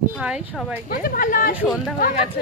High সবাইকে, সন্ধ্যা হয়ে গেছে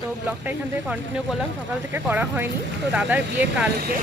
তো ব্লগটা এখান থেকে কন্টিনিউ করলাম। সকাল থেকে করা হয়নি। তো দাদার বিয়ে কালকে,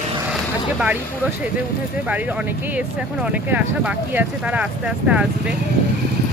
আজকে বাড়ি পুরো সেজে উঠেছে। বাড়ির অনেকেই এসছে, এখন অনেকে আসা বাকি আছে, তারা আস্তে আস্তে আসবে।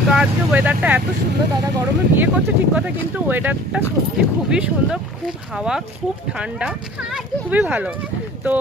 তো আজকে ওয়েদারটা এত সুন্দর, দাদা গরমে বিয়ে করছে ঠিক কথা, কিন্তু ওয়েদারটা সত্যি খুবই সুন্দর, খুব হাওয়া, খুব ঠান্ডা, খুবই ভালো। তো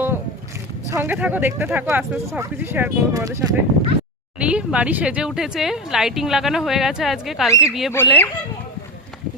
সঙ্গে থাকো, দেখতে থাকো, আস্তে আস্তে সব কিছু শেয়ার করবো তোমাদের সাথে। বাড়ি সেজে উঠেছে, লাইটিং লাগানো হয়ে গেছে আজকে, কালকে বিয়ে বলে।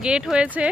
গেট হয়েছে,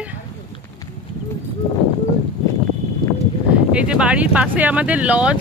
এই যে বাড়ির পাশে আমাদের লজ,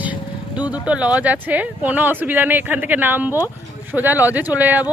দুটো লজ আছে, কোনো অসুবিধা নেই। এখান থেকে নামবো, সোজা লজে চলে যাব।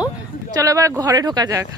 চলো এবার ঘরে ঢোকা যাক।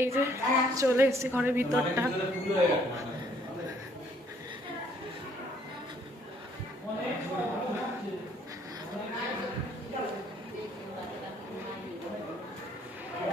এই যে চলে এসেছি ঘরের ভিতরটা।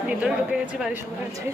ভিতরে ঢুকে গেছি, বাড়ির সবাই আছে।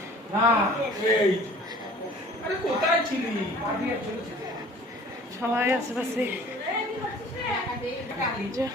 সবাই আশেপাশে,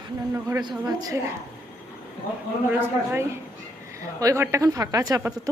অন্যান্য ঘরে সব আছে। সবাই, ওই ঘরটা এখন ফাঁকা আছে আপাতত।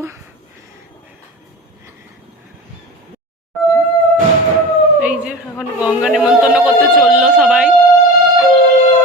এই যে এখন গঙ্গা নেমন্তন্ন করতে চললো সবাই,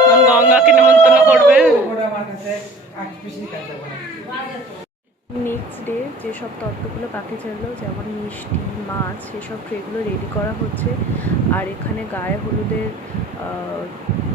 এখন গঙ্গাকে নেমন্তন্ন করবে। নেক্সট ডে যেসব তত্ত্বগুলো বাকি ছিল, যেমন মিষ্টি, মাছ, সেসব ট্রেগুলো রেডি করা হচ্ছে। আর এখানে গায়ে হলুদের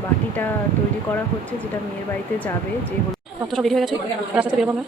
বাটিটা তৈরি করা হচ্ছে, যেটা মেয়ের বাড়িতে যাবে। যে তত্ত্ব সব রেডি হয়ে গেছে, রাস্তাতে বেরোবো আমরা।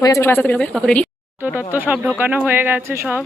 হয়ে গেছে, রাস্তাতে বেরোবে, তত রেডি। তো তত্ত্ব সব ঢোকানো হয়ে গেছে, সব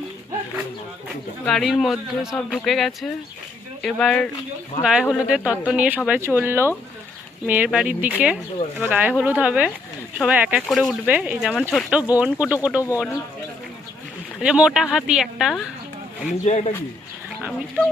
গাড়ির মধ্যে সব ঢুকে গেছে। এবার গায়ে হলুদের তত্ত্ব নিয়ে সবাই চললো মেয়ের বাড়ির দিকে। এবার গায়ে হলুদ হবে, সবাই এক এক করে উঠবে। এই যেমন ছোট্ট বোন, কুটো কুটো বোন, এই যে মোটা হাতি একটা, আমি তো।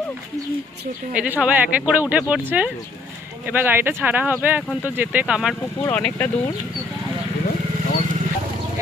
এই যে সবাই এক এক করে উঠে পড়ছে। এবার গাড়িটা ছাড়া হবে। এখন তো যেতে কামারপুকুর অনেকটা দূর।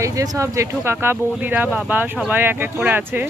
এই যে সব জেঠু কাকা বৌদিরা বাবা সবাই এক এক করে আছে।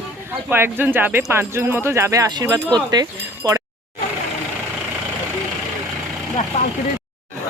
কয়েকজন যাবে, 5 জন মতো যাবে আশীর্বাদ করতে। পরে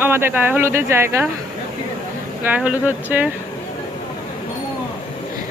আমাদের গায়ে হলুদের জায়গা, গায়ে হলুদ হচ্ছে।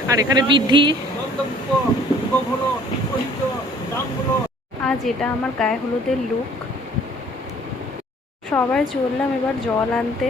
আর এখানে বৃদ্ধি। আজ এটা আমার গায়ে হলুদের লুক। সবাই চললাম এবার জল আনতে।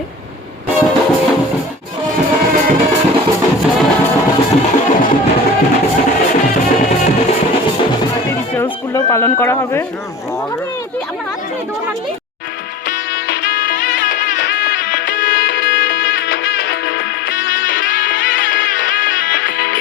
রিচুয়ালসগুলো পালন করা হবে।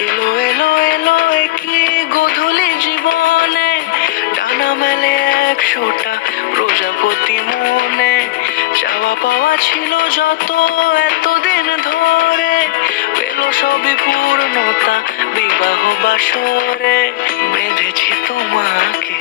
এলো এলো এলো কি গোধূলি জীবনে, ডানা মেলে 100টা প্রজাপতি মনে। চাওয়া পাওয়া ছিল যত এতদিন ধরে, পেল সবই পূর্ণতা বিবাহ বাসরে। বেঁধেছি তোমাকে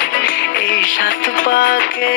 এই 7 পাকে,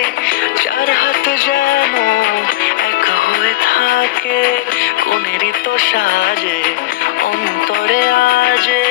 4 হাত যেন এক হয়ে থাকে। কোনেরই তো সাজে অন্তরে আজে,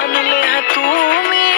আনলে হ্যাঁ তুমি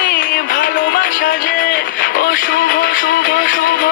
ভালোবাসা যে। ও শুভ শুভ শুভ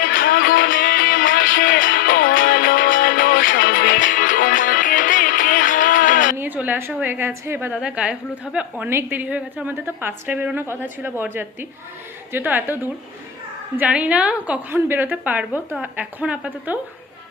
এ ফাগুনের মাসে, ও আলো আলো সবে তোমাকে দেখে নিয়ে চলে আসা হয়ে গেছে। এবার দাদা গায়ে হলুদ হবে, অনেক দেরি হয়ে গেছে। আমাদের তো 5টায় বেরোনোর কথা ছিল বরযাত্রী, যেহেতু এত দূর জানি না কখন বেরোতে পারবো। তো এখন আপাতত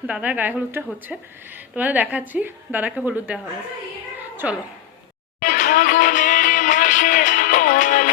দাদার গায়ে হলুদটা হচ্ছে, তোমাদের দেখাচ্ছি। দাদাকে হলুদ দেওয়া হবে, চলো। ফাগুনের মাসে, ও আলো